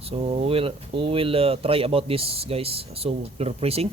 So we will try about this, guys. So we're pressing.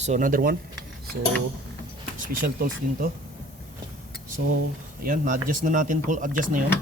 So another one. So special tools din to. So ayan, na-adjust na natin, full adjust na yun.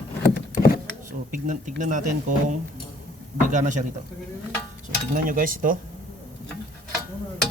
So tignan natin kung gagana siya rito. So tignan nyo guys ito.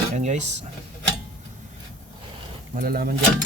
Ayan guys, malalaman dyan.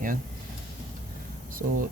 Ayan. So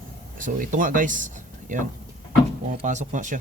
ito nga guys, ayan, pumapasok na siya.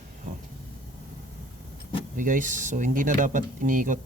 Okay guys, so hindi na dapat iniikot.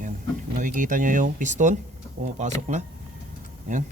Ayan, nakikita nyo yung piston, pumapasok na. Ayan,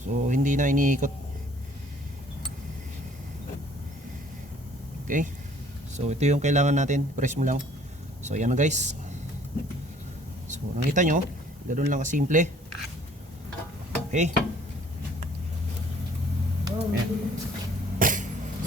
so hindi na iniikot. Okay, so ito yung kailangan natin, press mo lang. So ayan na guys. So nakita nyo, ganoon lang kasimple. Okay. Ayan.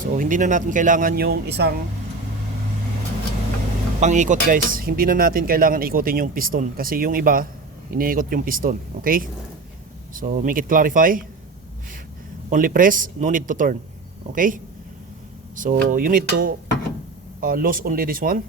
So hindi na natin kailangan yung isang pang-ikot guys. Hindi na natin kailangan ikutin yung piston kasi yung iba iniikot yung piston. Okay? So make it clarify. Only press, no need to turn. Okay? So you need to lose only this one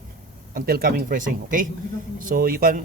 until coming pressing. Okay? So you can,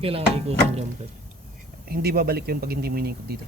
Kailangan ikutin dyan, pre. hindi babalik yun pag hindi mo iniikot dito.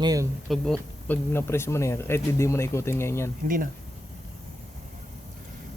Ngayon, pag na-press mo na yan, at hindi mo na ikutin ngayon yan. Hindi na.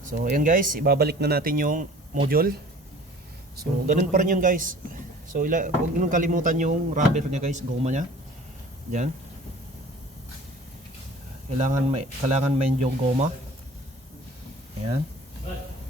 So ayan guys, ibabalik na natin yung module. So ganun pa rin yun guys. So huwag nyo kalimutan yung rubber niya guys, goma niya. Diyan. Kailangan may yung goma. Ayan.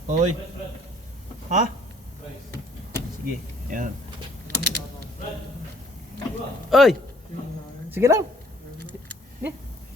Hoy. Ha? Sige, ayan. Oy! Sige lang.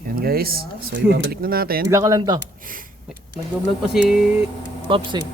Ayan guys. So ibabalik na natin. Bigla ka lang to. Nag-vlog pa si Pops eh.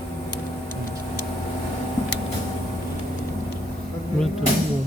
Brad,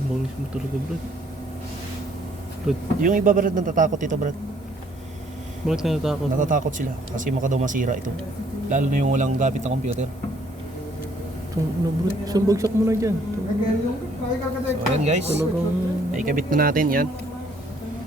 bangis mo talaga, Brad. Brad, Yung iba Brad natatakot ito Brad. bakit ka natakot? Natatakot sila kasi maka daw masira ito. Lalo na yung walang gamit na computer. Ano, Brad? Isang bagsak mo na dyan. So ayan guys. Talagang... Ikabit na natin yan.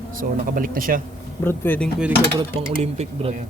So nakabalik na siya. Brad, pwede ka, Brad, pang Olympic, Brad. Ayan.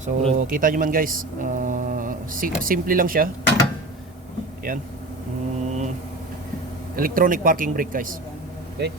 So kita nyo man guys, simple lang siya. Ayan. Electronic parking brake guys. Okay.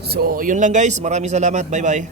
So yun lang guys, maraming salamat, bye bye.